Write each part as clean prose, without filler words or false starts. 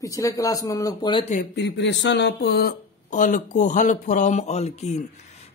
पिछले क्लास में हम लोग पढ़े थे preparation of alcohol from alkyne.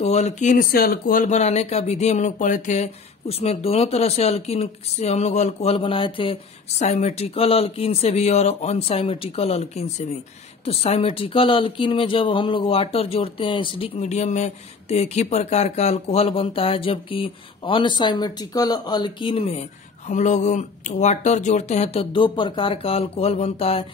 तो अल्कीन से अल्कोहल बनाने का विधि हम लोग पढ़े थे। उसमें दोनों तरह से अल्कीन से हम लोग अल्कोहल बनाए थे, साइमेट्रिकल अल्कीन से भी और अनसाइमेट्रिकल अल्कीन से भी। तो साइमेट्रिकल अल्कीन में जब हम लोग वाटर जोड़ते हैं एसिडिक मीडियम में तो एक ही प्रकार का अल्कोहल बनता है, जबकि अनसाइमेट्रिकल अल्कीन में हम लोग वाटर जोड़ते हैं तो दो प्रकार का अल्कोहल बनता है,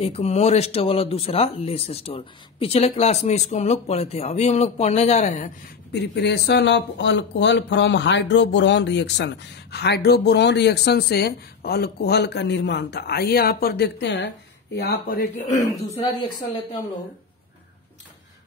एक मोर स्टेबल और दूसरा लेस स्टेबल। पिछले क्लास में इसको हम लोग पढ़े थे। अभी हम लोग पढ़ने जा रहे हैं preparation of alcohol from hydroboron reaction. Hydroboron reaction से अल्कोहल का निर्माण था। आइए यहाँ पर देखते हैं। यहाँ पर एक दूसरा रिएक्शन लेते हैं हम लोग।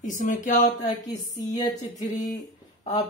इसमें क्या होता है कि CH3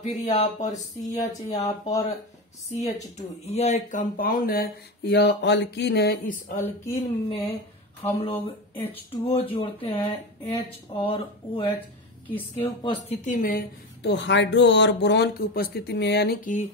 फिर यहाँ पर CH, यहाँ पर CH2। यह एक कंपाउंड है, यह अल्कीन है। इस अल्कीन में हम लोग H2O जोड़ते हैं, H और OH किसके उपस्थिति में, तो हाइड्रो और बोरॉन की उपस्थिति में, यानी कि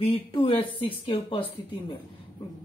B2H6 के उपस्थिति में।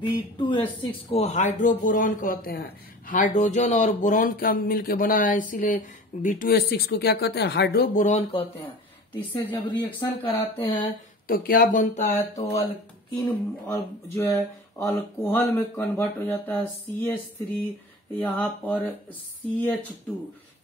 B2H6 को हाइड्रोबोरॉन कहते हैं। हाइड्रोजन और बोरॉन का मिलकर बना है, इसीलिए B2H6 को क्या कहते हैं, हाइड्रोबोरॉन कहते हैं। तो इससे जब रिएक्शन कराते हैं तो क्या बनता है, तो अल्कीन और जो है अल्कोहल में कन्वर्ट हो जाता है। CH3 यहाँ पर CH2।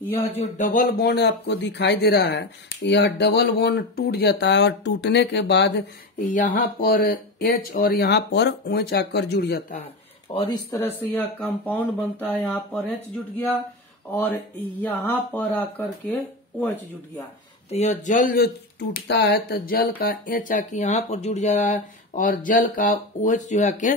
यह जो डबल बॉन्ड आपको दिखाई दे रहा है, यह डबल बॉन्ड टूट जाता है और टूटने के बाद यहाँ पर H और यहाँ पर OH आकर जुड़ जाता है और इस तरह से यह कंपाउंड बनता है। यहाँ पर H जुट गया और यहाँ पर आकर के OH जुट गया। तो यह जल जो टूटता है तो जल का H आके यहाँ पर जुड़ जा रहा है और जल का OH जो आके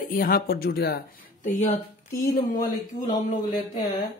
यहाँ पर जुड़ रहा है। तो यह 3 मॉलिक्यूल हम लोग लेते हैं,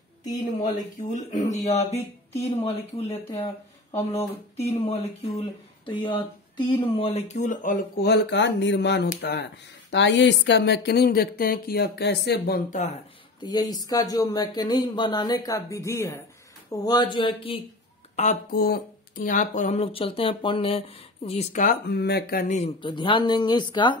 3 मॉलिक्यूल, यह भी 3 मॉलिक्यूल लेते हैं हम लोग, 3 मॉलिक्यूल। तो यह 3 मॉलिक्यूल अल्कोहल का निर्माण होता है। तो आइए इसका मैकेनिज्म देखते हैं कि यह कैसे बनता है। तो ये इसका जो मैकेनिज्म बनाने का विधि है वह जो है कि आपको यहाँ पर हम लोग चलते हैं पढ़ने जिसका मैकेनिज्म। तो ध्यान देंगे, इसका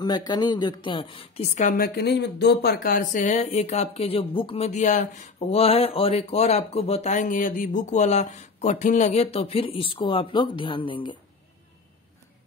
मैकेनिज्म देखते हैं कि इसका मैकेनिज्म 2 प्रकार से है। एक आपके जो बुक में दिया वह है और एक और आपको बताएंगे। यदि बुक वाला कठिन लगे तो फिर इसको आप लोग ध्यान देंगे।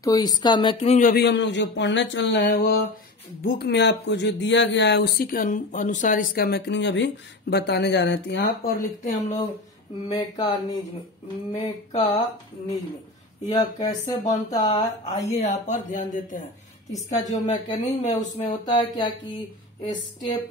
तो इसका मैकेनिज्म अभी हम लोग जो पढ़ने चल रहे हैं वह बुक में आपको जो दिया गया है उसी के अनुसार इसका मैकेनिज्म अभी बताने जा रहे हैं। तो यहाँ पर लिखते हैं हम लोग मैकेनिज्म। यह कैसे बनता है आइए यहाँ पर ध्यान देते हैं। तो इसका जो मैकेनिज्म है उसमें होता है क्या कि स्टेप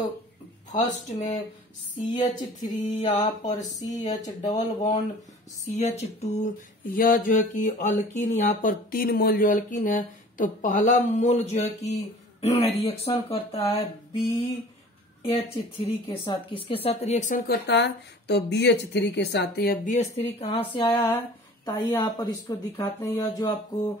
फर्स्ट में CH3, यहाँ पर CH डबल बॉन्ड CH2। यह जो है कि अल्कीन, यहाँ पर 3 मोल जो अल्कीन है तो पहला मोल जो है कि रिएक्शन करता है BH3 के साथ। किसके साथ रिएक्शन करता है, तो BH3 के साथ। यह BH3 कहाँ से आया है, तो आइए यहाँ पर इसको दिखाते हैं। यह जो आपको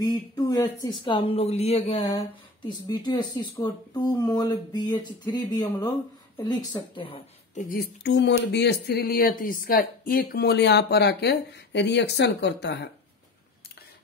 B2H6 का हम लोग लिए गए हैं, तो इस B2H6 को 2 मोल BH3 भी हम लोग लिख सकते हैं। तो जिस 2 मोल BH3 लिए तो इसका 1 मोल यहाँ पर आके रिएक्शन करता है।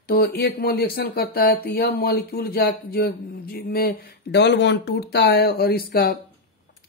तो 1 मोल रिएक्शन करता है तो यह मॉलिक्यूल जो में डबल बॉन्ड टूटता है और इसका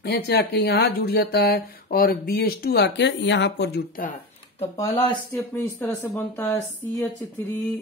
H आके यहाँ जुड़ जाता है और BH2 आके यहाँ पर जुड़ता है। तो पहला स्टेप में इस तरह से बनता है CH3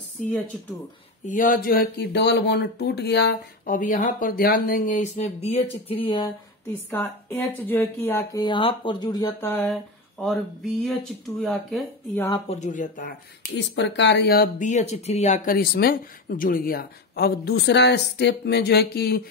CH2। यह जो है कि डबल बॉन्ड टूट गया। अब यहाँ पर ध्यान देंगे, इसमें BH3 है तो इसका H जो है कि आके यहाँ पर जुड़ जाता है और BH2 आके यहाँ पर जुड़ जाता है। इस प्रकार यह BH3 आकर इसमें जुड़ गया। अब दूसरा स्टेप में जो है कि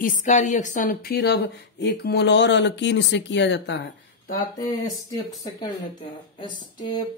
इसका रिएक्शन फिर अब 1 मोल और अल्कीन से किया जाता है। तो आते हैं स्टेप सेकंड लेते हैं। स्टेप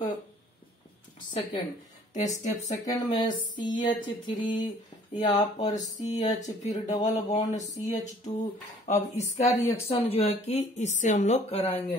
सेकंड, तो स्टेप सेकंड में CH3, यहाँ पर CH, फिर डबल बॉन्ड CH2। अब इसका रिएक्शन जो है कि इससे हम लोग कराएंगे।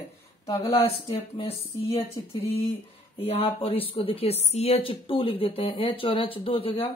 तो अगला स्टेप में CH3, यहाँ पर इसको देखिए CH2 लिख देते हैं, H और H 2 जगह।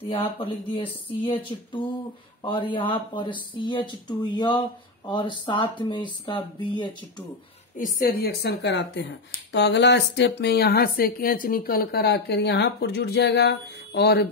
तो यहाँ पर लिख दिए CH2 और यहाँ पर CH2 यह और साथ में इसका BH2। इससे रिएक्शन कराते हैं। तो अगला स्टेप में यहाँ से एक H निकल कर आकर यहाँ पर जुड़ जाएगा और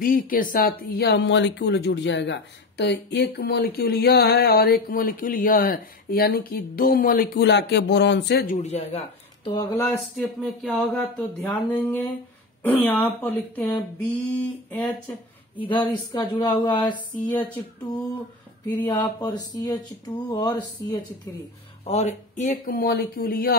B के साथ यह मॉलिक्यूल जुड़ जाएगा। तो एक मॉलिक्यूल यह है और एक मॉलिक्यूल यह है, यानी कि 2 मॉलिक्यूल आके बोरॉन से जुड़ जाएगा। तो अगला स्टेप में क्या होगा, तो ध्यान देंगे यहाँ पर लिखते हैं BH, इधर इसका जुड़ा हुआ है CH2, फिर यहाँ पर CH2 और CH3, और एक मॉलिक्यूल यह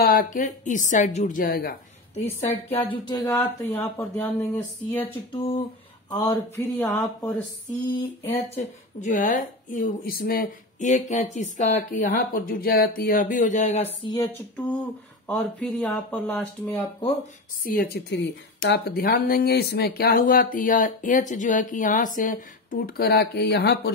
आके इस साइड जुड़ जाएगा। तो इस साइड क्या जुटेगा, तो यहाँ पर ध्यान देंगे CH2 और फिर यहाँ पर CH जो है इसमें एक एच इसका कि यहाँ पर जुट जाएगा, तो यह भी हो जाएगा CH2 और फिर यहाँ पर लास्ट में आपको CH3। तो आप ध्यान देंगे इसमें क्या हुआ, तो यह H जो है कि यहाँ से टूट कर आके यहाँ पर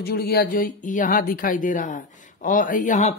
जुड़ गया, जो यहाँ दिखाई दे रहा है, और यहाँ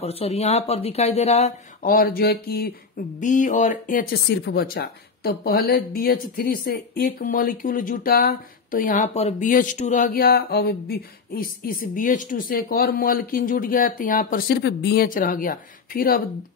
पर दिखाई दे रहा है, और जो है कि B और H सिर्फ बचा। तो पहले BH3 से एक मॉलिक्यूल जुटा, तो यहाँ पर BH2 रह गया। अब इस BH2 से एक और मॉलिक्यूल जुट गया, तो यहाँ पर सिर्फ BH रह गया। फिर अब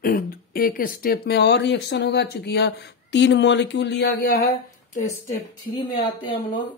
एक स्टेप में और रिएक्शन होगा, चूंकि यह 3 मॉलिक्यूल लिया गया है। तो स्टेप 3 में आते हैं हम लोग।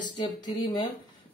स्टेप 3 में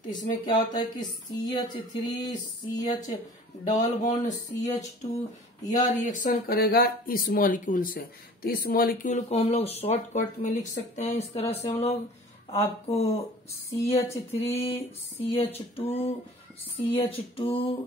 तो इसमें क्या होता है कि CH3 CH double bond CH2 यह रिएक्शन करेगा इस मॉलिक्यूल से। तो इस मॉलिक्यूल को हम लोग शॉर्टकट में लिख सकते हैं इस तरह से। हम लोग आपको CH3 CH2 CH2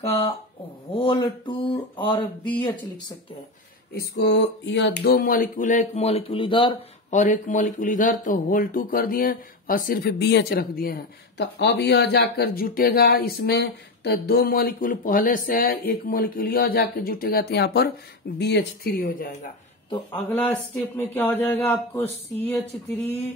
का होल 2 और BH लिख सकते हैं। इसको यह 2 मॉलिक्यूल है, एक मॉलिक्यूल इधर और एक मॉलिक्यूल इधर, तो होल 2 कर दिए और सिर्फ BH रख दिए हैं। तो अब यह जाकर जुटेगा इसमें, तो 2 मॉलिक्यूल पहले से है, एक मॉलिक्यूल यह जाकर जुटेगा, तो यहाँ पर BH3 हो जाएगा। तो अगला स्टेप में क्या हो जाएगा, आपको CH3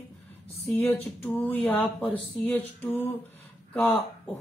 CH2 यहाँ पर CH2 का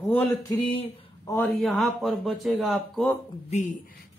होल 3 और यहाँ पर बचेगा आपको B।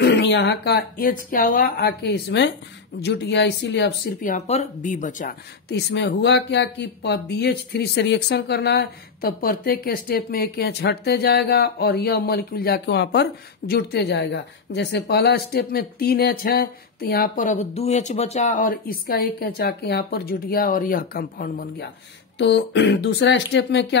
यहाँ का H क्या हुआ, आके इसमें जुट गया, इसीलिए अब सिर्फ यहाँ पर B बचा। तो इसमें हुआ क्या कि BH3 से रिएक्शन करना है, तो प्रत्येक स्टेप में एक H हटते जाएगा और यह मॉलिक्यूल जाके वहां पर जुटते जाएगा। जैसे पहला स्टेप में 3 H है, तो यहाँ पर अब 2 H बचा और इसका एक H आके यहाँ पर जुट गया और यह कंपाउंड बन गया। तो दूसरा स्टेप में क्या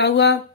हुआ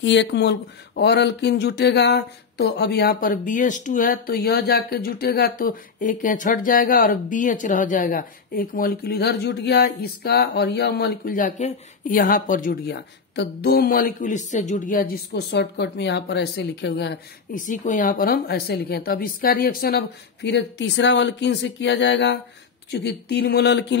कि एक मोल और अल्किन जुटेगा, तो अब यहाँ पर BH2 है, तो यह जाके जुटेगा, तो एक H हट जाएगा और BH रह जाएगा। एक मॉलिक्यूल इधर जुट गया इसका, और यह मॉलिक्यूल जाके यहाँ पर जुट गया, तो 2 मॉलिक्यूल इससे जुट गया, जिसको शॉर्टकट में यहाँ पर ऐसे लिखे हुए हैं, इसी को यहाँ पर हम ऐसे लिखे। तो अब इसका रिएक्शन अब फिर एक तीसरा अल्किन से किया जाएगा। चूंकि 3 मोल अल्किन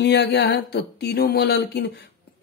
लिया गया है, तो तीनों मोल अल्किन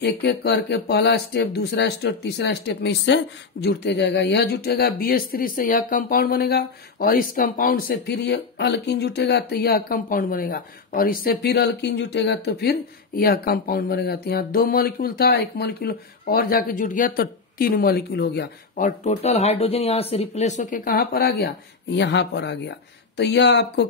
एक एक करके पहला स्टेप, दूसरा स्टेप, तीसरा स्टेप में इससे जुड़ते जाएगा। यह जुटेगा BH3 से, यह कंपाउंड बनेगा, और इस कंपाउंड से फिर ये अल्किन जुटेगा, तो यह कंपाउंड बनेगा, और इससे फिर अल्किन जुटेगा, तो फिर यह कंपाउंड बनेगा। तो यहाँ 2 मॉलिक्यूल था, एक मॉलिक्यूल और जाके जुट गया, तो 3 मॉलिक्यूल हो गया, और टोटल हाइड्रोजन यहाँ से रिप्लेस होके कहाँ पर आ गया, यहाँ पर आ गया। तो यह आपको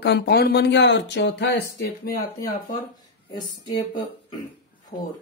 कंपाउंड बन गया। और चौथा स्टेप में आते हैं यहाँ पर स्टेप 4।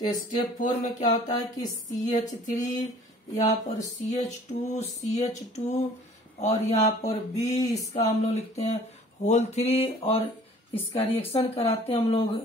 तो स्टेप 4 में क्या होता है कि CH3 यहाँ पर CH2 और यहाँ पर B, इसका हम लोग लिखते हैं होल 3, और इसका रिएक्शन कराते हैं हम लोग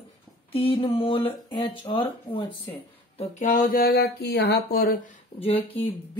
3 मोल H और OH से। तो क्या हो जाएगा कि यहाँ पर जो है कि B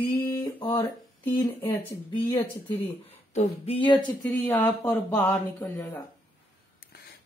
और 3 H BH3, तो BH3 यहाँ पर बाहर निकल जाएगा।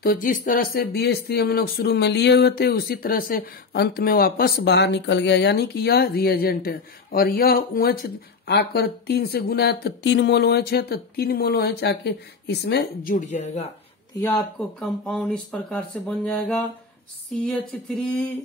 तो जिस तरह से BH3 हम लोग शुरू में लिए हुए थे, उसी तरह से अंत में वापस बाहर निकल गया, यानी कि यह रिएजेंट है। और यह OH आकर 3 से गुना है, तो 3 मोल OH है, तो 3 मोल OH आके इसमें जुड़ जाएगा। तो यह आपको कंपाउंड इस प्रकार से बन जाएगा। CH3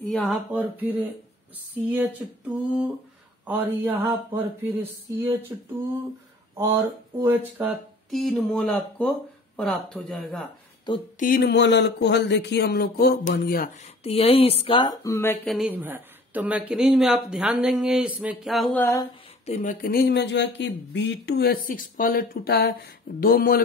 यहाँ पर फिर CH2 और यहाँ पर फिर CH2 और OH का 3 मोल आपको प्राप्त हो जाएगा। तो 3 मोल अल्कोहल देखिए हम लोग को बन गया। तो यही इसका मैकेनिज्म है। तो मैकेनिज्म में आप ध्यान देंगे इसमें क्या हुआ है। तो मैकेनिज्म में जो है कि B2H6 पहले टूटा है, 2 मोल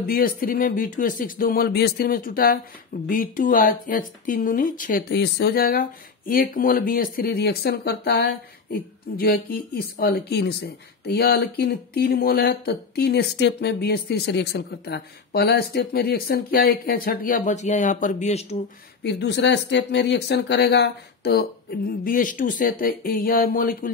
BH3 में, B2H6 2 मोल BH3 में टूटा है, B2H3 दूनी 6, तो इससे हो जाएगा। 1 मोल BH3 रिएक्शन करता है जो है कि इस अल्कीन से। तो यह अल्कीन 3 मोल है, तो 3 स्टेप में BH3 से रिएक्शन करता है। पहला स्टेप में रिएक्शन किया, एक H हट गया, बच गया यहाँ पर BH2। फिर दूसरा स्टेप में रिएक्शन करेगा तो BH2 से तो यह मॉलिक्यूल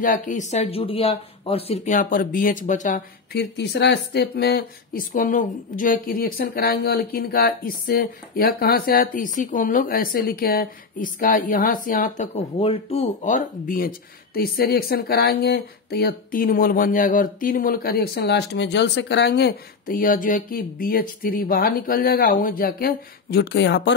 जाके इस साइड जुड़ गया और सिर्फ यहाँ पर BH बचा। फिर तीसरा स्टेप में इसको हम लोग जो है कि रिएक्शन कराएंगे अल्कीन का, इससे यह कहाँ से आया, तो इसी को हम लोग ऐसे लिखे हैं, इसका यहाँ से यहाँ तक होल 2 और BH। तो इससे रिएक्शन कराएंगे तो यह 3 मोल बन जाएगा और 3 मोल का रिएक्शन लास्ट में जल से कराएंगे तो यह जो है कि BH3 बाहर निकल जाएगा, वहीं जाके जुट के यहाँ पर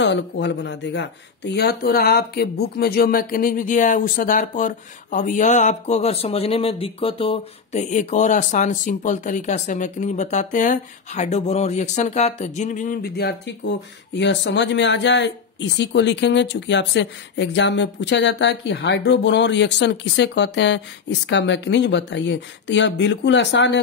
अल्कोहल बना देगा। तो यह तो रहा आपके बुक में जो मैकेनिज्म दिया है उस आधार पर। अब यह आपको अगर समझने में दिक्कत हो तो एक और आसान सिंपल तरीका से मैकेनिज्म बताते हैं हाइड्रोबोरॉन रिएक्शन का। तो जिन विद्यार्थी को यह समझ में आ जाए इसी को लिखेंगे, चूंकि आपसे एग्जाम में पूछा जाता है कि हाइड्रोबोरॉन रिएक्शन किसे कहते हैं, इसका मैकेनिज्म बताइए। तो यह बिल्कुल आसान है,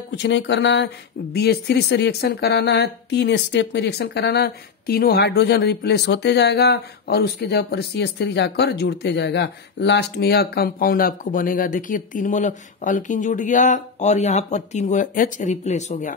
कुछ नहीं करना है, BH3 से रिएक्शन कराना है, 3 स्टेप में रिएक्शन कराना है, तीनों हाइड्रोजन रिप्लेस होते जाएगा और उसके जगह पर CH3 जाकर जुड़ते जाएगा। लास्ट में यह कंपाउंड आपको बनेगा। देखिए 3 मोल अल्कीन जुड़ गया और यहाँ पर 3 गो H रिप्लेस हो गया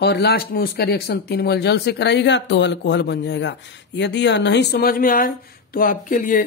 और लास्ट में उसका रिएक्शन 3 मोल जल से कराएगा तो अल्कोहल बन जाएगा। यदि यह नहीं समझ में आए तो आपके लिए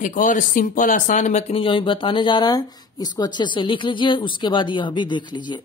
एक और सिंपल आसान मैकेनिज्म अभी बताने जा रहा है, इसको अच्छे से लिख लीजिए, उसके बाद यह भी देख लीजिए।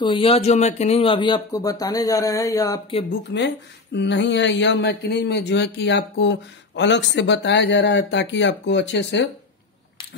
तो यह जो मैकेनिज्म अभी आपको बताने जा रहा है यह आपके बुक में नहीं है, यह मैकेनिज्म जो है कि आपको अलग से बताया जा रहा है ताकि आपको अच्छे से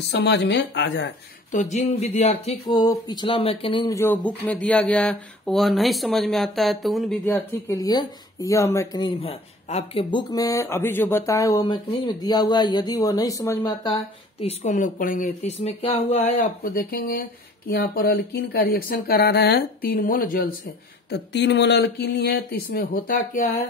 समझ में आ जाए। तो जिन विद्यार्थी को पिछला मैकेनिज्म जो बुक में दिया गया है वह नहीं समझ में आता है तो उन विद्यार्थी के लिए यह मैकेनिज्म है। आपके बुक में अभी जो बताया वो मैकेनिज्म दिया हुआ है, यदि वो नहीं समझ में आता है तो इसको हम लोग पढ़ेंगे। तो इसमें क्या हुआ है आपको देखेंगे कि यहाँ पर अल्कीन का रिएक्शन करा रहे हैं 3 मोल जल से। तो 3 मोल अल्कीन लिए, तो इसमें होता क्या है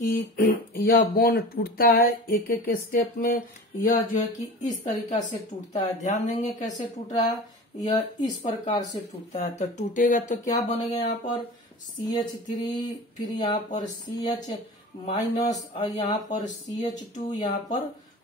कि यह बॉन्ड टूटता है एक एक स्टेप में। यह जो है कि इस तरीका से टूटता है, ध्यान देंगे कैसे टूट रहा है, यह इस प्रकार से टूटता है। तो टूटेगा तो क्या बनेगा, यहाँ पर CH3, फिर यहाँ पर CH माइनस और यहाँ पर CH2, यहाँ पर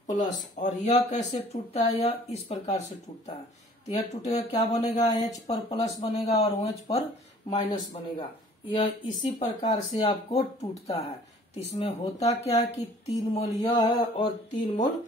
प्लस। और यह कैसे टूटता है, यह इस प्रकार से टूटता है। तो यह टूटेगा, क्या बनेगा, H पर प्लस बनेगा और OH पर माइनस बनेगा। यह इसी प्रकार से आपको टूटता है। तो इसमें होता क्या है कि 3 मोल यह है और 3 मोल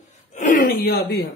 यह भी है।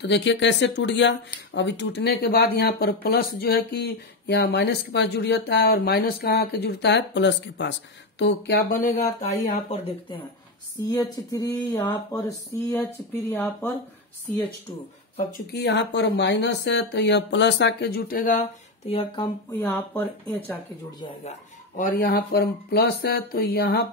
तो देखिए कैसे टूट गया। अभी टूटने के बाद यहाँ पर प्लस जो है कि यहाँ माइनस के पास जुड़ जाता है और माइनस कहाँ के जुड़ता है, प्लस के पास। तो क्या बनेगा, तो आइए यहाँ पर देखते हैं, CH3, यहाँ पर CH, फिर यहाँ पर CH2। अब चूंकि यहाँ पर माइनस है तो यह प्लस आके जुटेगा, तो यह कम यहाँ पर H आके जुड़ जाएगा। और यहाँ पर प्लस है तो यहाँ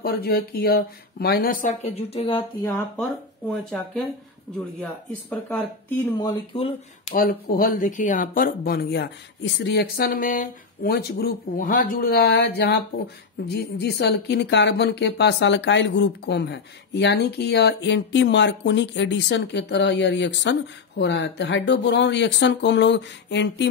पर जो है कि यह माइनस आके जुटेगा, तो यहाँ पर OH आके जुड़ गया। इस प्रकार 3 मॉलिक्यूल अल्कोहल देखिए यहाँ पर बन गया। इस रिएक्शन में OH ग्रुप वहां जुड़ रहा है जहां जिस अल्कीन कार्बन के पास अल्काइल ग्रुप कम है, यानी कि यह एंटी मार्कोनिक एडिशन के तरह यह रिएक्शन हो रहा है। तो हाइड्रोबोरॉन रिएक्शन को हम लोग एंटी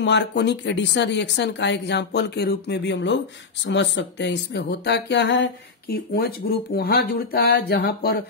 मार्कोनिक एडिशन रिएक्शन का एग्जाम्पल के रूप में भी हम लोग समझ सकते हैं। इसमें होता क्या है कि OH ग्रुप वहां जुड़ता है जहां पर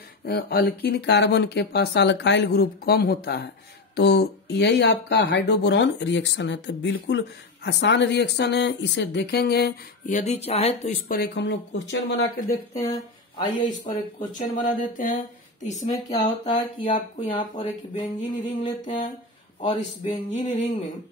अल्कीन कार्बन के पास अल्काइल ग्रुप कम होता है। तो यही आपका हाइड्रोबोरॉन रिएक्शन है। तो बिल्कुल आसान रिएक्शन है, इसे देखेंगे। यदि चाहे तो इस पर एक हम लोग क्वेश्चन बना के देखते हैं। आइए इस पर एक क्वेश्चन बना देते हैं। तो इसमें क्या होता है कि आपको यहाँ पर एक बेंजीन रिंग लेते हैं और इस बेंजीन रिंग में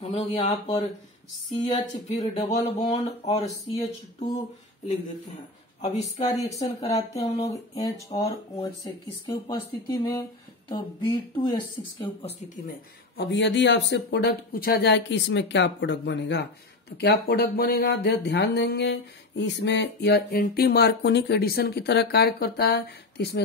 हम लोग यहाँ पर CH, फिर डबल बॉन्ड और CH2 लिख देते हैं। अब इसका रिएक्शन कराते हैं हम लोग H और OH से, किसके उपस्थिति में, तो B2H6 के उपस्थिति में। अब यदि आपसे प्रोडक्ट पूछा जाए कि इसमें क्या प्रोडक्ट बनेगा, तो क्या प्रोडक्ट बनेगा, ध्यान देंगे। इसमें यह एंटी मार्कोनिक एडिशन की तरह कार्य करता है। तो इसमें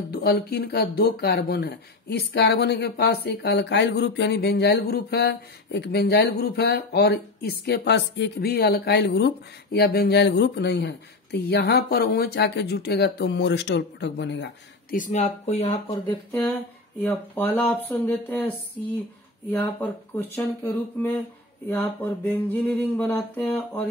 अल्कीन का 2 कार्बन है, इस कार्बन के पास एक अल्काइल ग्रुप यानी बेंजाइल ग्रुप है, एक बेंजाइल ग्रुप है और इसके पास एक भी अल्काइल ग्रुप या बेंजाइल ग्रुप नहीं है। तो यहाँ पर OH आके जुटेगा तो मोरेस्टोल प्रोडक्ट बनेगा। तो इसमें आपको यहाँ पर देखते हैं, यह पहला ऑप्शन देते हैं C, यहाँ पर क्वेश्चन के रूप में यहाँ पर बेंजीन रिंग बनाते हैं और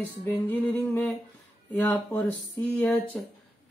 इस बेंजीन रिंग में यहाँ पर CH,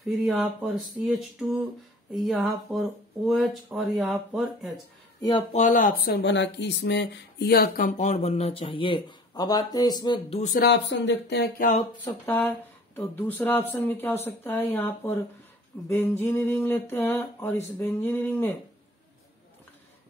फिर यहाँ पर CH2, यहाँ पर OH और यहाँ पर H। यह पहला ऑप्शन बना कि इसमें यह कंपाउंड बनना चाहिए। अब आते हैं इसमें दूसरा ऑप्शन, देखते हैं क्या हो सकता है। तो दूसरा ऑप्शन में क्या हो सकता है, यहाँ पर बेंजीन रिंग लेते हैं और इस बेंजीन रिंग में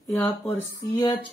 यहाँ पर CH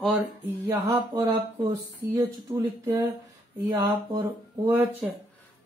और यहाँ पर आपको CH2 लिखते हैं, यहाँ पर OH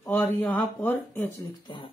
और यहाँ पर H लिखते हैं।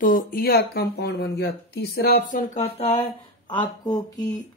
तो यह कंपाउंड बन गया। तीसरा ऑप्शन कहता है आपको कि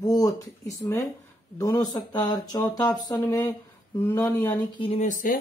बोथ, इसमें दोनों सकता है। और चौथा ऑप्शन में नॉन, यानी कि इनमें से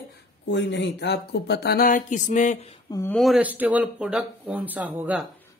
कोई नहीं। तो आपको बताना है कि इसमें मोर स्टेबल प्रोडक्ट कौन सा होगा।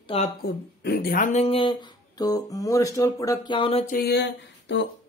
तो आपको ध्यान देंगे तो मोर स्टेबल प्रोडक्ट क्या होना चाहिए। तो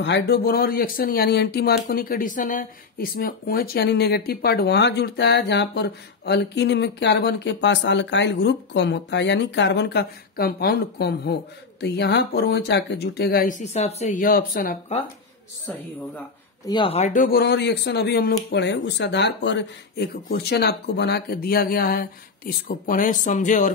हाइड्रोबोरॉन रिएक्शन यानी एंटी मार्कोनिक एडिशन है। इसमें OH यानी नेगेटिव पार्ट वहां जुड़ता है जहां पर अल्कीन में कार्बन के पास अल्काइल ग्रुप कम होता है, यानी कार्बन का कंपाउंड कम हो, तो यहाँ पर OH आके जुटेगा। इस हिसाब से यह ऑप्शन आपका सही होगा। तो यह हाइड्रोबोरॉन रिएक्शन अभी हम लोग पढ़े, उस आधार पर एक क्वेश्चन आपको बना के दिया गया है। तो इसको पढ़े, समझे और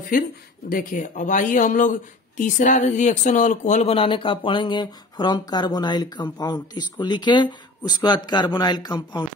फिर देखे। अब आइए हम लोग तीसरा रिएक्शन अल्कोहल बनाने का पढ़ेंगे, फ्रॉम कार्बोनाइल कंपाउंड। तो इसको लिखे, उसके बाद कार्बोनाइल कंपाउंड।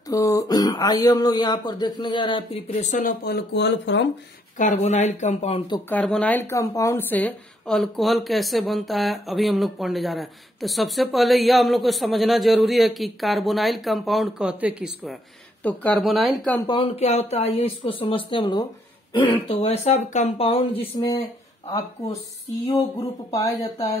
तो आइए हम लोग यहाँ पर देखने जा रहे हैं preparation of alcohol from carbonyl compound. तो कार्बोनाइल कंपाउंड से अल्कोहल कैसे बनता है अभी हम लोग पढ़ने जा रहे हैं। तो सबसे पहले यह हम लोग को समझना जरूरी है कि कार्बोनाइल कंपाउंड कहते किसको है। तो कार्बोनाइल कंपाउंड क्या होता है, ये इसको समझते हैं हम लोग। तो वैसा कंपाउंड जिसमें आपको CO ग्रुप पाया जाता है,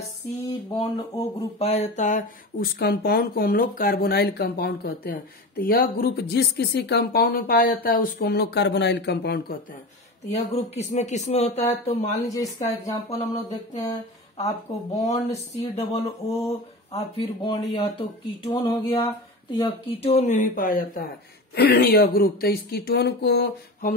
C बॉन्ड O ग्रुप पाया जाता है, उस कंपाउंड को हम लोग कार्बोनाइल कंपाउंड कहते हैं। तो यह ग्रुप जिस किसी कंपाउंड में पाया जाता है उसको हम लोग कार्बोनाइल कंपाउंड कहते हैं। तो यह ग्रुप किसमें होता है, तो मान लीजिए इसका एग्जांपल हम लोग देखते हैं। आपको बॉन्ड COO और फिर बॉन्ड, यह तो कीटोन हो गया, तो यह कीटोन में भी पाया जाता है यह ग्रुप। तो इस कीटोन को हम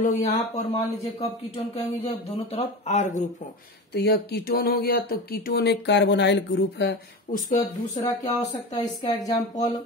लोग यहाँ पर मान लीजिए कब कीटोन कहेंगे, जब दोनों तरफ R ग्रुप हो। तो यह कीटोन हो गया, तो कीटोन एक कार्बोनाइल ग्रुप है। उसका दूसरा क्या हो सकता है, इसका एग्जांपल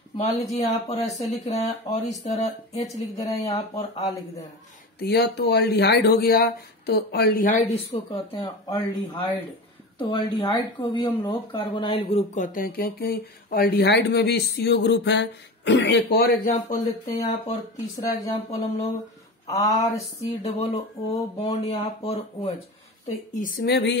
मान लीजिए यहाँ पर ऐसे लिख रहे हैं और इस तरह H लिख दे रहे हैं, यहाँ पर R लिख दे रहे हैं। तो यह तो अल्डिहाइड हो गया। तो अल्डिहाइड इसको कहते हैं अल्डिहाइड। तो अल्डिहाइड को भी हम लोग कार्बोनाइल ग्रुप कहते हैं, क्योंकि अल्डिहाइड में भी CO ग्रुप है। एक और एग्जांपल देखते हैं यहाँ पर, तीसरा एग्जांपल हम लोग RCOO बॉन्ड यहाँ पर OH। तो इसमें भी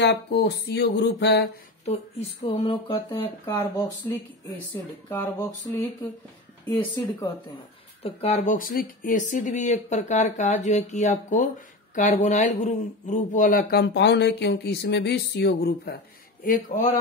आपको CO ग्रुप है, तो इसको हम लोग कहते हैं कार्बोक्सिलिक एसिड। कार्बोक्सिलिक एसिड कहते हैं। तो कार्बोक्सिलिक एसिड भी एक प्रकार का जो है कि आपको कार्बोनाइल ग्रुप वाला कंपाउंड है, क्योंकि इसमें भी CO ग्रुप है। एक और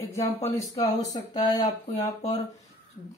एग्जांपल इसका हो सकता है, आपको यहाँ पर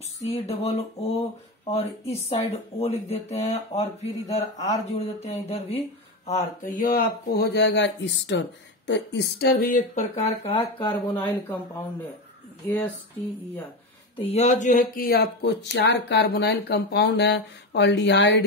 COO और इस साइड O लिख देते हैं और फिर इधर R जोड़ देते हैं, इधर भी R। तो यह आपको हो जाएगा ईस्टर। तो ईस्टर भी एक प्रकार का कार्बोनाइल कंपाउंड है, STER। तो यह जो है कि आपको 4 कार्बोनाइल कंपाउंड है, aldehyde,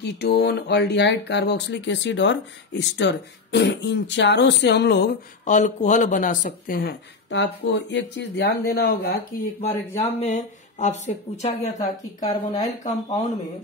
ketone, aldehyde, carboxylic acid और ईस्टर। इन चारों से हम लोग अल्कोहल बना सकते हैं। तो आपको एक चीज ध्यान देना होगा कि एक बार एग्जाम में आपसे पूछा गया था कि कार्बोनाइल कंपाउंड में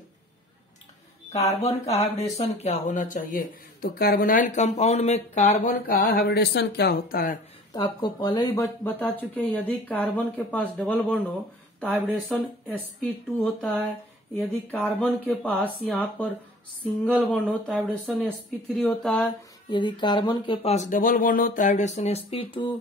कार्बन का हाइब्रिडेशन क्या होना चाहिए। तो कार्बोनाइल कंपाउंड में कार्बन का हाइब्रिडेशन क्या होता है, तो आपको पहले ही बता चुके हैं। यदि कार्बन के पास डबल बॉन्ड हो तो हाइब्रिडेशन sp2 होता है। यदि कार्बन के पास यहाँ पर सिंगल बॉन्ड हो तो हाइब्रिडेशन sp3 होता है। यदि कार्बन के पास डबल बॉन्ड हो तो हाइब्रिडेशन sp2।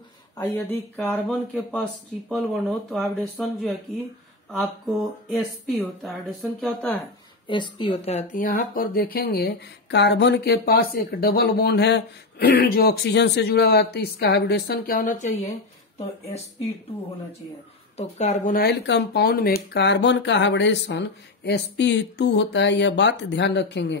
यदि कार्बन के पास ट्रिपल बॉन्ड हो तो हाइब्रिडेशन जो है कि आपको sp होता है। हाइब्रिडेशन क्या होता है, sp होता है। तो यहाँ पर देखेंगे कार्बन के पास एक डबल बॉन्ड है जो ऑक्सीजन से जुड़ा हुआ है, तो इसका हाइब्रिडेशन क्या होना चाहिए, तो sp2 होना चाहिए। तो कार्बोनाइल कंपाउंड में कार्बन का हाइब्रिडेशन sp2 होता है, यह बात ध्यान रखेंगे।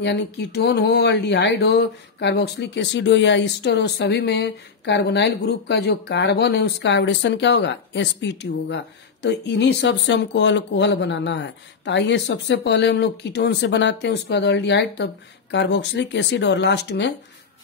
यानी कीटोन हो, अल्डिहाइड हो, कार्बोक्सिलिक एसिड हो या ईस्टर हो, सभी में कार्बोनाइल ग्रुप का जो कार्बन है उसका हाइब्रिडेशन क्या होगा, sp2 होगा। तो इन्हीं सब से हमको अल्कोहल बनाना है। तो आइए सबसे पहले हम लोग कीटोन से बनाते हैं, उसके बाद अल्डिहाइड, तब कार्बोक्सिलिक एसिड और लास्ट में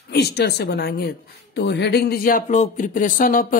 ईस्टर से बनाएंगे। तो हेडिंग दीजिए आप लोग, प्रिपरेशन ऑफ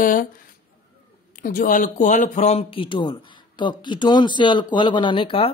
जो अल्कोहल फ्रॉम कीटोन। तो कीटोन से अल्कोहल बनाने का।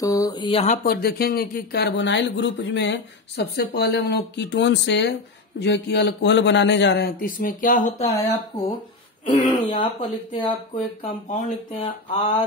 तो यहाँ पर देखेंगे कि कार्बोनाइल ग्रुप में सबसे पहले हम लोग कीटोन से जो है कि अल्कोहल बनाने जा रहे हैं। तो इसमें क्या होता है आपको यहाँ पर लिखते हैं, आपको एक कंपाउंड लिखते हैं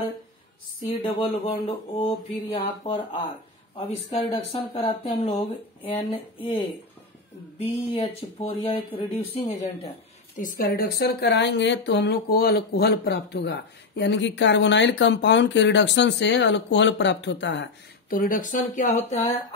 RC डबल बॉन्ड O, फिर यहाँ पर R। अब इसका रिडक्शन कराते हैं हम लोग NaBH4, यह एक रिड्यूसिंग एजेंट है। तो इसका रिडक्शन कराएंगे तो हम लोग को अल्कोहल प्राप्त होगा, यानी कि कार्बोनाइल कंपाउंड के रिडक्शन से अल्कोहल प्राप्त होता है। तो रिडक्शन क्या होता है,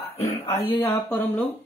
आइए यहाँ पर हम लोग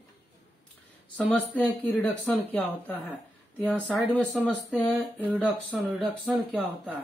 समझते हैं कि रिडक्शन क्या होता है। तो यहाँ साइड में समझते हैं रिडक्शन क्या होता है।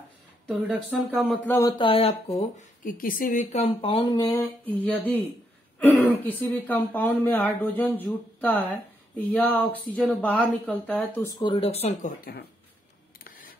तो रिडक्शन का मतलब होता है आपको कि किसी भी कंपाउंड में यदि किसी भी कंपाउंड में हाइड्रोजन जुटता है या ऑक्सीजन बाहर निकलता है तो उसको रिडक्शन कहते हैं।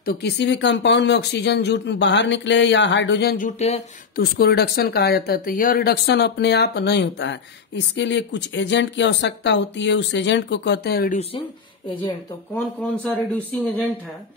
तो किसी भी कंपाउंड में ऑक्सीजन बाहर निकले या हाइड्रोजन जुटे तो उसको रिडक्शन कहा जाता है। तो यह रिडक्शन अपने आप नहीं होता है, इसके लिए कुछ एजेंट की आवश्यकता होती है, उस एजेंट को कहते हैं रिड्यूसिंग एजेंट। तो कौन कौन सा रिड्यूसिंग एजेंट है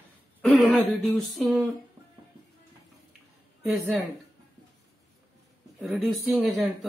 रिड्यूसिंग एजेंट। तो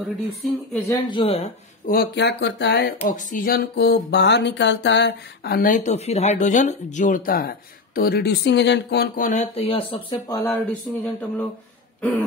रिड्यूसिंग एजेंट जो है वह क्या करता है, ऑक्सीजन को बाहर निकालता है और नहीं तो फिर हाइड्रोजन जोड़ता है। तो रिड्यूसिंग एजेंट कौन कौन है, तो यह सबसे पहला रिड्यूसिंग एजेंट हम लोग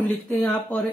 लिखते हैं यहाँ पर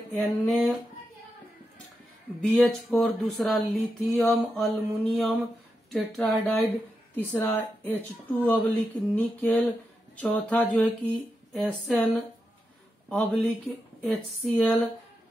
NaBH4, दूसरा लिथियम अल्मुनियम टेट्राहाइड्राइड, तीसरा H2/निकेल, चौथा जो है कि SN/HCl,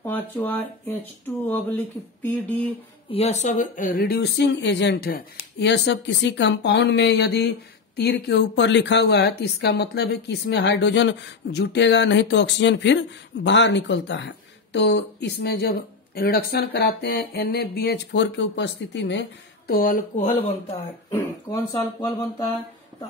पांचवा H2/PD। यह सब रिड्यूसिंग एजेंट है। यह सब किसी कंपाउंड में यदि तीर के ऊपर लिखा हुआ है तो इसका मतलब है कि इसमें हाइड्रोजन जुटेगा, नहीं तो ऑक्सीजन फिर बाहर निकलता है। तो इसमें जब रिडक्शन कराते हैं NaBH4 के उपस्थिति में तो अल्कोहल बनता है। कौन सा अल्कोहल बनता है, तो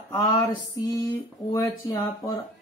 RCOH, यहाँ पर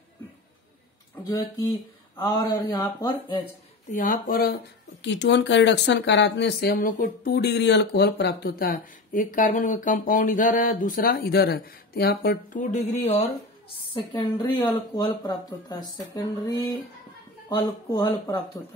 जो है कि R और यहाँ पर H। तो यहाँ पर कीटोन का रिडक्शन कराने से हम लोग को 2 डिग्री अल्कोहल प्राप्त होता है। एक कार्बन का कंपाउंड इधर है, दूसरा इधर है, तो यहाँ पर 2 डिग्री और सेकेंडरी अल्कोहल प्राप्त होता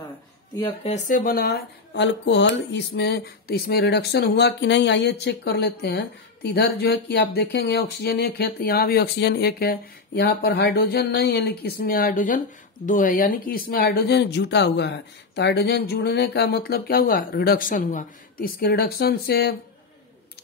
है, तो यह कैसे बना अल्कोहल इसमें, तो इसमें रिडक्शन हुआ कि नहीं आइए चेक कर लेते हैं। तो इधर जो है कि आप देखेंगे ऑक्सीजन 1 है, तो यहाँ भी ऑक्सीजन 1 है, यहाँ पर हाइड्रोजन नहीं है लेकिन इसमें हाइड्रोजन 2 है, यानी कि इसमें हाइड्रोजन जुटा हुआ है। तो हाइड्रोजन जुड़ने का मतलब क्या हुआ, रिडक्शन हुआ। तो इसके रिडक्शन से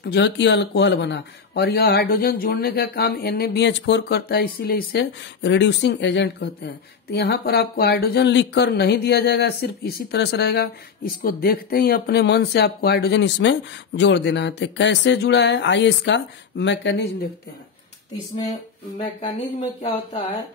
जो है कि अल्कोहल बना, और यह हाइड्रोजन जोड़ने का काम NaBH4 करता है, इसीलिए इसे रिड्यूसिंग एजेंट कहते हैं। तो यहाँ पर आपको हाइड्रोजन लिखकर नहीं दिया जाएगा, सिर्फ इसी तरह से रहेगा, इसको देखते ही अपने मन से आपको हाइड्रोजन इसमें जोड़ देना है। तो कैसे जुड़ा है, आइए इसका मैकेनिज्म देखते हैं। तो इसमें मैकेनिज्म क्या होता है,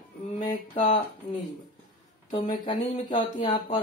तो मैकेनिज्म क्या होती है, यहाँ पर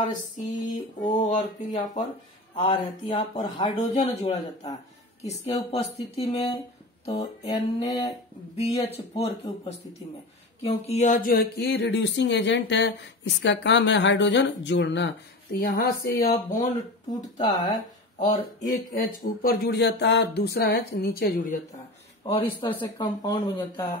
RCO और फिर यहाँ पर R है, तो यहाँ पर हाइड्रोजन जोड़ा जाता है किसके उपस्थिति में, तो NaBH4 के उपस्थिति में, क्योंकि यह जो है कि रिड्यूसिंग एजेंट है, इसका काम है हाइड्रोजन जोड़ना। तो यहाँ से यह बॉन्ड टूटता है और एक H ऊपर जुड़ जाता है, दूसरा H नीचे जुड़ जाता है, और इस तरह से कंपाउंड बन जाता है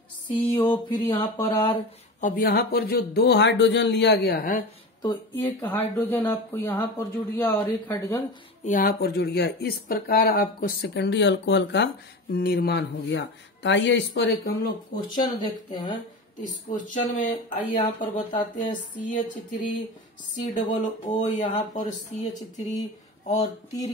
RCO, फिर यहाँ पर R। अब यहाँ पर जो 2 हाइड्रोजन लिया गया है तो एक हाइड्रोजन आपको यहाँ पर जुड़ गया और एक हाइड्रोजन यहाँ पर जुड़ गया। इस प्रकार आपको सेकेंडरी अल्कोहल का निर्माण हो गया। तो आइए इस पर एक हम लोग क्वेश्चन देखते हैं। तो इस क्वेश्चन में आइए यहाँ पर बताते हैं CH3COO, यहाँ पर CH3 और तीर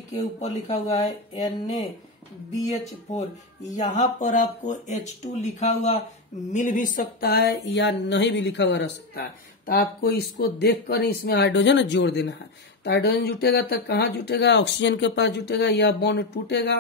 के ऊपर लिखा हुआ है NaBH4। यहाँ पर आपको H2 लिखा हुआ मिल भी सकता है या नहीं भी लिखा हुआ रह सकता है। तो आपको इसको देखकर इसमें हाइड्रोजन जोड़ देना है। तो हाइड्रोजन जुटेगा तो कहाँ जुटेगा, ऑक्सीजन के पास जुटेगा, यह बॉन्ड टूटेगा,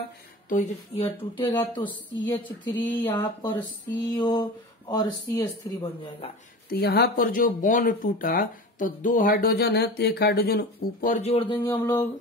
तो यह टूटेगा तो CH3 यहाँ पर CO और CH3 बन जाएगा। तो यहाँ पर जो बॉन्ड टूटा तो 2 हाइड्रोजन है, तो एक हाइड्रोजन ऊपर जोड़ देंगे हम लोग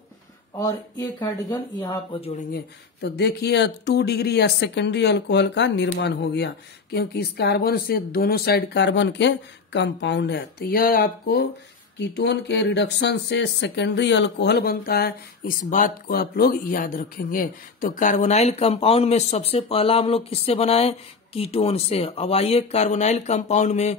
और एक हाइड्रोजन यहाँ पर जोड़ेंगे। तो देखिए 2 डिग्री या सेकेंडरी अल्कोहल का निर्माण हो गया, क्योंकि इस कार्बन से दोनों साइड कार्बन के कंपाउंड है। तो यह आपको कीटोन के रिडक्शन से सेकेंडरी अल्कोहल बनता है, इस बात को आप लोग याद रखेंगे। तो कार्बोनाइल कंपाउंड में सबसे पहला हम लोग किससे बनाए, कीटोन से। अब आइए कार्बोनाइल कंपाउंड में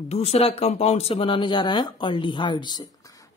दूसरा कंपाउंड से बनाने जा रहे हैं, अल्डिहाइड से।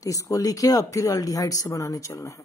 तो इसको लिखे और फिर अल्डिहाइड से बनाने चलना है।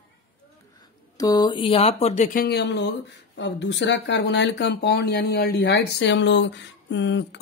तो यहाँ पर देखेंगे हम लोग अब दूसरा कार्बोनाइल कंपाउंड यानी अल्डिहाइड से हम लोग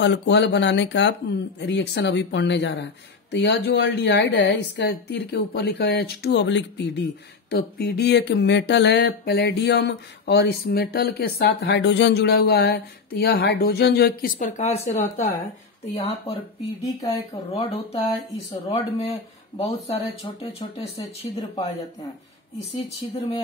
अल्कोहल बनाने का रिएक्शन अभी पढ़ने जा रहा है। तो यह जो अल्डिहाइड है इसका तीर के ऊपर लिखा है H2/PD। तो PD एक मेटल है पैलेडियम, और इस मेटल के साथ हाइड्रोजन जुड़ा हुआ है। तो यह हाइड्रोजन जो है किस प्रकार से रहता है, तो यहाँ पर PD का एक रॉड होता है। इस रॉड में बहुत सारे छोटे छोटे से छिद्र पाए जाते हैं। इसी छिद्र में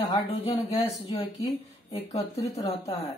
हाइड्रोजन गैस जो है कि एकत्रित रहता है।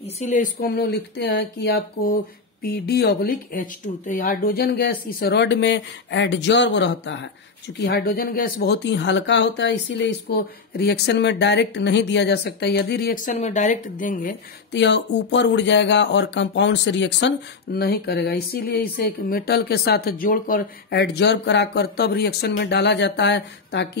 इसीलिए इसको हम लोग लिखते हैं कि आपको PD/H2। तो हाइड्रोजन गैस इस रॉड में एडजॉर्ब रहता है। चूंकि हाइड्रोजन गैस बहुत ही हल्का होता है, इसीलिए इसको रिएक्शन में डायरेक्ट नहीं दिया जा सकता। यदि रिएक्शन में डायरेक्ट देंगे तो यह ऊपर उड़ जाएगा और कंपाउंड से रिएक्शन नहीं करेगा। इसीलिए इसे एक मेटल के साथ जोड़कर एडजॉर्ब कराकर तब रिएक्शन में डाला जाता है, ताकि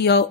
यह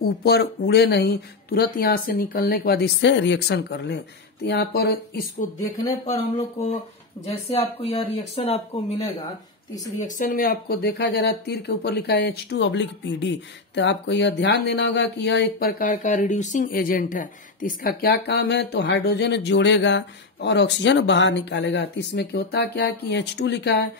ऊपर उड़े नहीं, तुरंत यहाँ से निकलने के बाद इससे रिएक्शन कर ले। तो यहाँ पर इसको देखने पर हम लोग को जैसे आपको यह रिएक्शन आपको मिलेगा, तो इस रिएक्शन में आपको देखा जा रहा है तीर के ऊपर लिखा है H2/PD। तो आपको यह ध्यान देना होगा कि यह एक प्रकार का रिड्यूसिंग एजेंट है। तो इसका क्या काम है, तो हाइड्रोजन जोड़ेगा और ऑक्सीजन बाहर निकालेगा। तो इसमें क्या होता है क्या कि H2 लिखा है,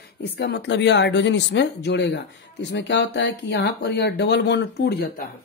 इसका मतलब यह हाइड्रोजन इसमें जोड़ेगा। तो इसमें क्या होता है कि यहाँ पर यह डबल बॉन्ड टूट जाता है।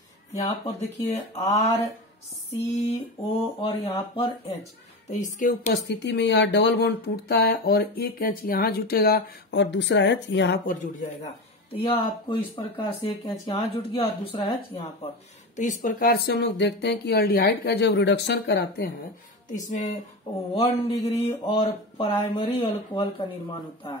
यहाँ पर देखिए RCO और यहाँ पर H, तो इसके उपस्थिति में यह डबल बॉन्ड टूटता है और एक H यहाँ जुटेगा और दूसरा H यहाँ पर जुट जाएगा। तो यह आपको इस प्रकार से एक H यहाँ जुट गया और दूसरा H यहाँ पर। तो इस प्रकार से हम लोग देखते हैं कि अल्डिहाइड का जब रिडक्शन कराते हैं तो इसमें 1 डिग्री और प्राइमरी अल्कोहल का निर्माण होता है।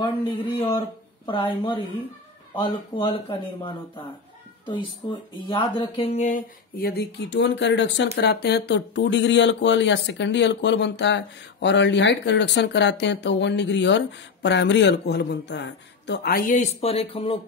1 डिग्री और प्राइमरी अल्कोहल का निर्माण होता है। तो इसको याद रखेंगे। यदि कीटोन का रिडक्शन कराते हैं तो 2 डिग्री अल्कोहल या सेकेंडरी अल्कोहल बनता है, और अल्डिहाइड का रिडक्शन कराते हैं तो 1 डिग्री और प्राइमरी अल्कोहल बनता है। तो आइए इस पर एक हम लोग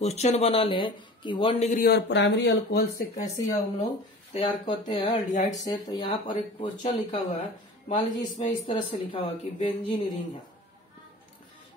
क्वेश्चन बना लें कि 1 डिग्री और प्राइमरी अल्कोहल से कैसे हम लोग तैयार करते हैं अल्डिहाइड से। तो यहाँ पर एक क्वेश्चन लिखा हुआ है। मान लीजिए इसमें इस तरह से लिखा हुआ कि बेंजीन रिंग है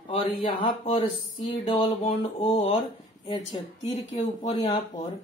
और यहाँ पर C⋯O और H है। तीर के ऊपर यहाँ पर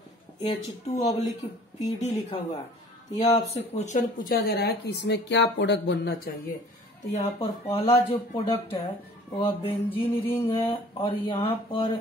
H2/PD लिखा हुआ है। तो यह आपसे क्वेश्चन पूछा जा रहा है कि इसमें क्या प्रोडक्ट बनना चाहिए। तो यहाँ पर पहला जो प्रोडक्ट है वह बेंजीन रिंग है और यहाँ पर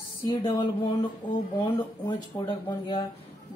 C⋯O बॉन्ड OH प्रोडक्ट बन गया।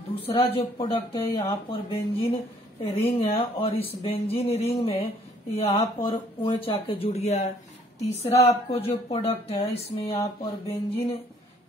दूसरा जो प्रोडक्ट है यहाँ पर बेंजीन रिंग है और इस बेंजीन रिंग में यहाँ पर OH आके जुड़ गया है। तीसरा आपको जो प्रोडक्ट है इसमें यहाँ पर बेंजीन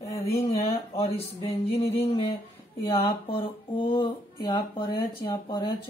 रिंग है और इस बेंजीन रिंग में यहाँ पर O, यहाँ पर H, यहाँ पर H,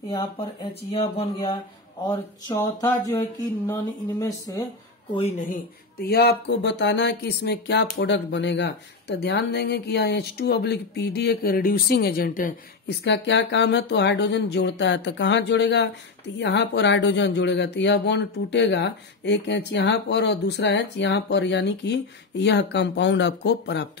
यहाँ पर H, यह बन गया। और चौथा जो है कि नॉन, इनमें से कोई नहीं। तो यह आपको बताना है कि इसमें क्या प्रोडक्ट बनेगा। तो ध्यान देंगे कि यह H2/PD एक रिड्यूसिंग एजेंट है। इसका क्या काम है, तो हाइड्रोजन जोड़ता है। तो कहाँ जोड़ेगा, तो यहाँ पर हाइड्रोजन जोड़ेगा। तो यह बॉन्ड टूटेगा, एक H यहाँ पर और दूसरा H यहाँ पर, यानी कि यह कंपाउंड आपको प्राप्त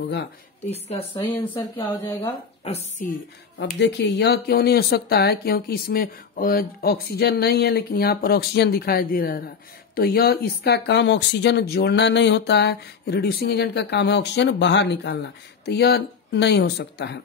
होगा। तो इसका सही आंसर क्या हो जाएगा, 80। अब देखिए यह क्यों नहीं हो सकता है, क्योंकि इसमें ऑक्सीजन नहीं है, लेकिन यहाँ पर ऑक्सीजन दिखाई दे रहा है। तो यह इसका काम ऑक्सीजन जोड़ना नहीं होता है। रिड्यूसिंग एजेंट का काम है ऑक्सीजन बाहर निकालना। तो यह नहीं हो सकता है।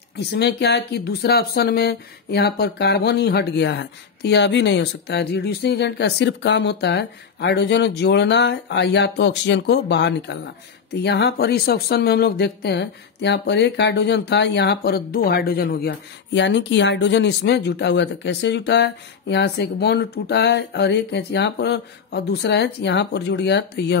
इसमें क्या है कि दूसरा ऑप्शन में यहाँ पर कार्बन ही हट गया है, तो यह भी नहीं हो सकता है। रिड्यूसिंग एजेंट का सिर्फ काम होता है हाइड्रोजन जोड़ना या तो ऑक्सीजन को बाहर निकालना। तो यहाँ पर इस ऑप्शन में हम लोग देखते हैं तो यहाँ पर एक हाइड्रोजन था, यहाँ पर 2 हाइड्रोजन हो गया, यानी कि हाइड्रोजन इसमें जुटा हुआ था। कैसे जुटा है, यहाँ से एक बॉन्ड टूटा है और एक H यहाँ पर और दूसरा H यहाँ पर जुड़ गया, तो यह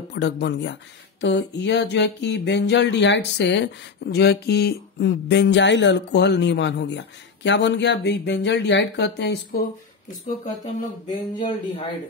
प्रोडक्ट बन गया। तो यह जो है कि बेंजल्डिहाइड से जो है कि बेंजाइल अल्कोहल निर्माण हो गया। क्या बन गया, बेंजल्डिहाइड कहते हैं इसको। किसको कहते हैं हम लोग, बेंजल्डिहाइड।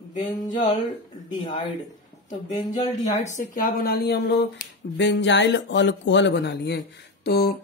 बेंजल्डिहाइड, तो बेंजल्डिहाइड से क्या बना लिए हम लोग, बेंजाइल अल्कोहल बना लिए। तो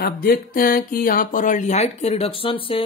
आप देखते हैं कि यहाँ पर अल्डिहाइड के रिडक्शन से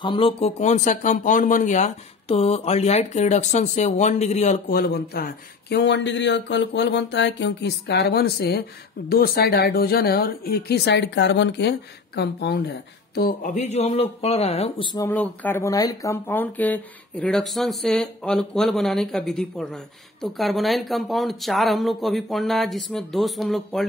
हम लोग को कौन सा कंपाउंड बन गया, तो अल्डिहाइड के रिडक्शन से 1 डिग्री अल्कोहल बनता है। क्यों 1 डिग्री अल्कोहल बनता है, क्योंकि इस कार्बन से 2 साइड हाइड्रोजन है और एक ही साइड कार्बन के कंपाउंड है। तो अभी जो हम लोग पढ़ रहे हैं उसमें हम लोग कार्बोनाइल कंपाउंड के रिडक्शन से अल्कोहल बनाने का विधि पढ़ रहे हैं। तो कार्बोनाइल कंपाउंड 4 हम लोग को अभी पढ़ना है, जिसमें 2 हम लोग पढ़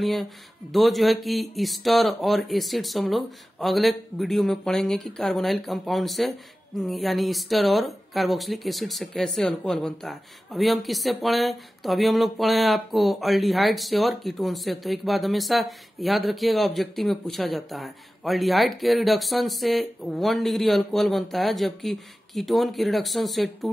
लिए। 2 जो है कि ईस्टर और एसिड से हम लोग अगले वीडियो में पढ़ेंगे कि कार्बोनाइल कंपाउंड से यानी ईस्टर और कार्बोक्सिलिक एसिड से कैसे अल्कोहल बनता है। अभी हम किससे पढ़े हैं? तो अभी हम लोग पढ़े हैं आपको अल्डिहाइड से और कीटोन से। तो एक बात हमेशा याद रखिएगा, ऑब्जेक्टिव में पूछा जाता है, अल्डिहाइड के रिडक्शन से 1 डिग्री अल्कोहल बनता है, जबकि कीटोन की रिडक्शन से 2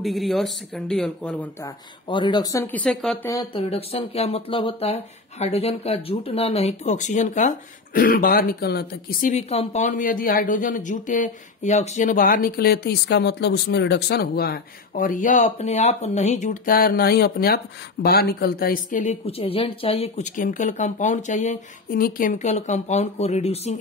डिग्री और सेकेंडरी अल्कोहल बनता है। और रिडक्शन किसे कहते हैं? तो रिडक्शन क्या मतलब होता है? हाइड्रोजन का जुटना, नहीं तो ऑक्सीजन का बाहर निकलना। तो किसी भी कंपाउंड में यदि हाइड्रोजन जुटे या ऑक्सीजन बाहर निकले तो इसका मतलब उसमें रिडक्शन हुआ है। और यह अपने आप नहीं जुटता है, ना ही अपने आप बाहर निकलता है। इसके लिए कुछ एजेंट चाहिए, कुछ केमिकल कंपाउंड चाहिए। इन्हीं केमिकल कंपाउंड को रिड्यूसिंग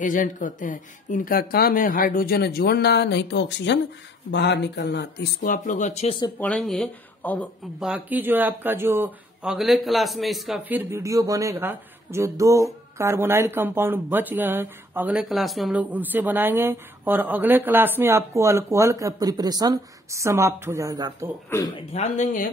एजेंट कहते हैं। इनका काम है हाइड्रोजन जोड़ना, नहीं तो ऑक्सीजन बाहर निकलना। तो इसको आप लोग अच्छे से पढ़ेंगे। और बाकी जो है आपका जो अगले क्लास में इसका फिर वीडियो बनेगा, जो 2 कार्बोनाइल कंपाउंड बच गए हैं अगले क्लास में हम लोग उनसे बनाएंगे। और अगले क्लास में आपको अल्कोहल का प्रिपरेशन समाप्त हो जाएगा। तो ध्यान देंगे,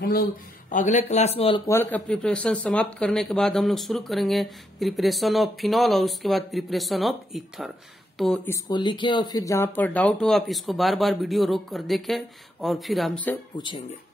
हम लोग अगले क्लास में अल्कोहल का प्रिपरेशन समाप्त करने के बाद हम लोग शुरू करेंगे प्रिपरेशन ऑफ फिनॉल और उसके बाद प्रिपरेशन ऑफ ईथर। तो इसको लिखें और फिर जहां पर डाउट हो आप इसको बार बार वीडियो रोक कर देखें और फिर हमसे पूछेंगे।